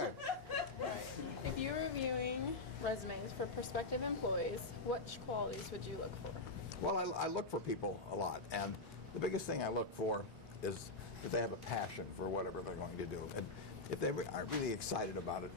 Okay. If you were reviewing resumes for prospective employees, which qualities would you look for? Well, I look for people a lot, and the biggest thing I look for is that they have a passion for whatever they're going to do. And if they aren't really excited about it,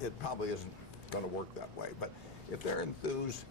it probably isn't going to work that way. But if they're enthused,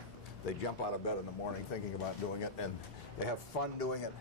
they jump out of bed in the morning thinking about doing it, and they have fun doing it,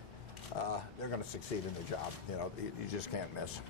they're going to succeed in the job. You know, you just can't miss.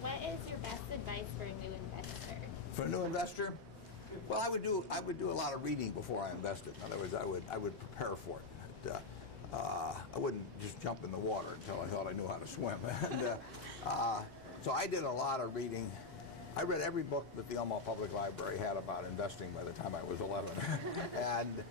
What is your best advice for a new investor? For a new investor, well, I would do a lot of reading before I invested. In other words, I would prepare for it. I wouldn't just jump in the water until I thought I knew how to swim. And, so I did a lot of reading. I read every book that the Omaha Public Library had about investing by the time I was 11. And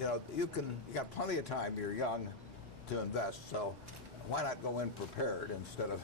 you know, you got plenty of time. You're young to invest, so why not go in prepared instead of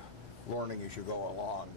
learning as you go along?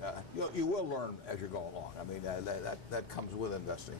You will learn as you go along. I mean, that comes with investing,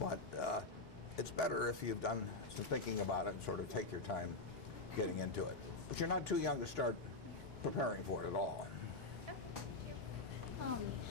but it's better if you've done some thinking about it and sort of take your time getting into it. But you're not too young to start preparing for it at all.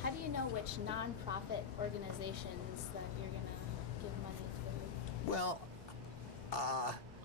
How do you know which nonprofit organizations that you're going to give money to? Well,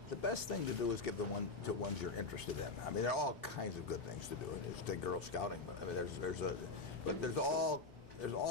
the best thing to do is give the ones you're interested in. I mean, there are all kinds of good things to do. It's take Girl Scouting, but I mean, there's all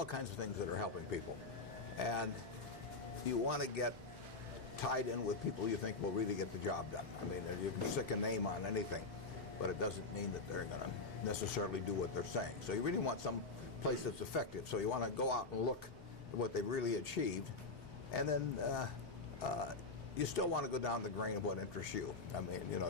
kinds of things that are helping people, and you want to get tied in with people you think will really get the job done. I mean, you can stick a name on anything, but it doesn't mean that they're going to necessarily do what they're saying. So you really want some place that's effective. So you want to go out and look at what they've really achieved, and then you still want to go down the grain of what interests you. I mean, you know,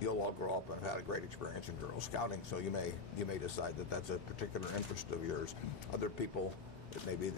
you'll all grow up and have had a great experience in Girl Scouting, so you may decide that that's a particular interest of yours. Other people, it may be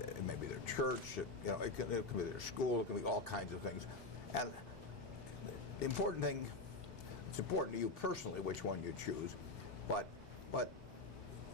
their church. You know, it can be their school. It can be all kinds of things. And the important thing, it's important to you personally which one you choose, but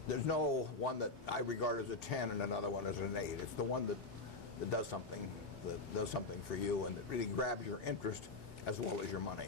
there's no one that I regard as a 10 and another one as an 8. It's the one that does something for you and that really grabs your interest as well as your money.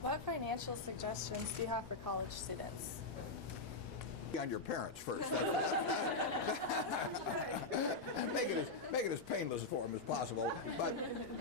What financial suggestions do you have for college students? On your parents first. Make it as painless for them as possible. But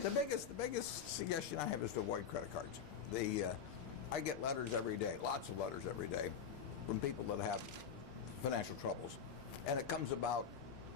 the biggest suggestion I have is to avoid credit cards. I get letters every day, lots of letters every day, from people that have financial troubles, and it comes about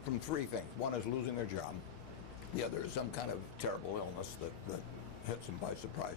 from three things. One is losing their job. The other is some kind of terrible illness that hits them by surprise.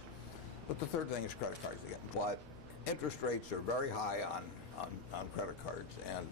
But the third thing is credit cards again. But interest rates are very high on credit cards, and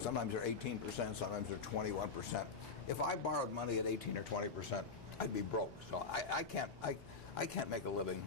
sometimes they're 18%, sometimes they're 21%. If I borrowed money at 18 or 20%, I'd be broke. So I can't make a living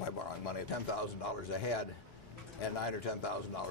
by borrowing money. $10,000 a head and $9,000 or $10,000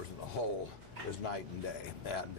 in the hole is night and day. And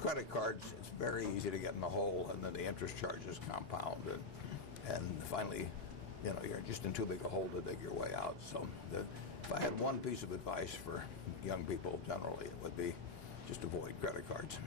credit cards, it's very easy to get in the hole, and then the interest charges compound, and finally, you know, you're just in too big a hole to dig your way out. So if I had one piece of advice for young people generally, it would be just avoid credit cards.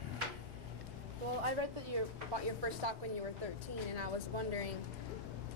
Well, I read that you bought your first stock when you were 13, and I was wondering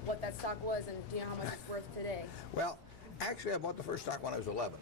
what that stock was, and do you know how much it's worth today? Well, actually, I bought the first stock when I was 11.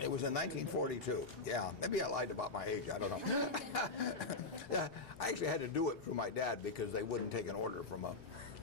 It was in 1942. Yeah, maybe I lied about my age. I don't know. Yeah, I actually had to do it through my dad because they wouldn't take an order from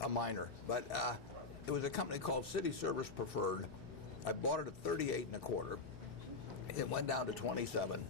a minor. But it was a company called City Service Preferred. I bought it at 38 1/4. It went down to 27.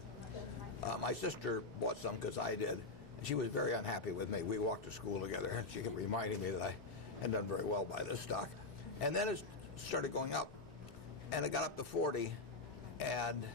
My sister bought some because I did, and she was very unhappy with me. We walked to school together, and she kept reminding me that I hadn't done very well by this stock. And then it started going up, and it got up to 40, and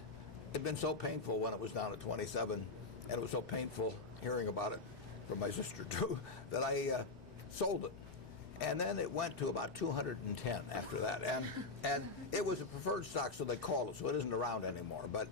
it'd been so painful when it was down at 27, and it was so painful hearing about it from my sister too, that I sold it. And then it went to about 210 after that, and it was a preferred stock, so they called it, so it isn't around anymore. But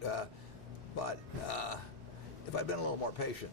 if I'd been a little more patient,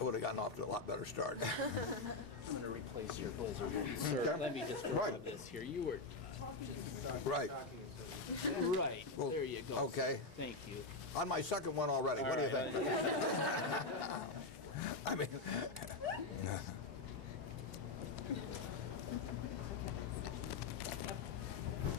I would have gotten off to a lot better start. I'm going to replace your blizzard. Sir, let me just grab this here. You were right. Right. Well, there you go. Okay. Thank you. On my second one already. What do you think? I mean,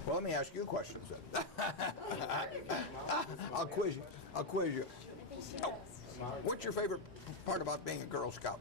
Well, let me ask you questions then. I'll quiz you. Oh, what's your favorite part about being a Girl Scout?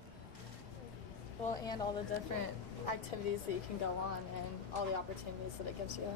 Well, and all the different activities that you can go on and all the opportunities that it gives you.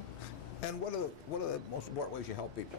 And what are the most important ways you help people?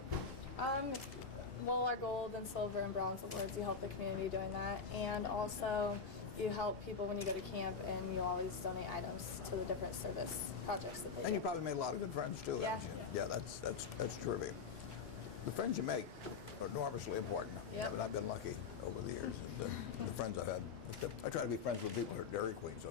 Well, our gold and silver and bronze awards, you help the community doing that. And also, you help people when you go to camp, and you always donate items to the different service projects that they do. And you probably made a lot of good friends too, Yeah. haven't you? Yeah, that's terrific. The friends you make are enormously important. Yep. I mean, I've been lucky over the years. And the friends I've had. I try to be friends with people who are Dairy Queens, so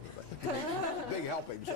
big helpings.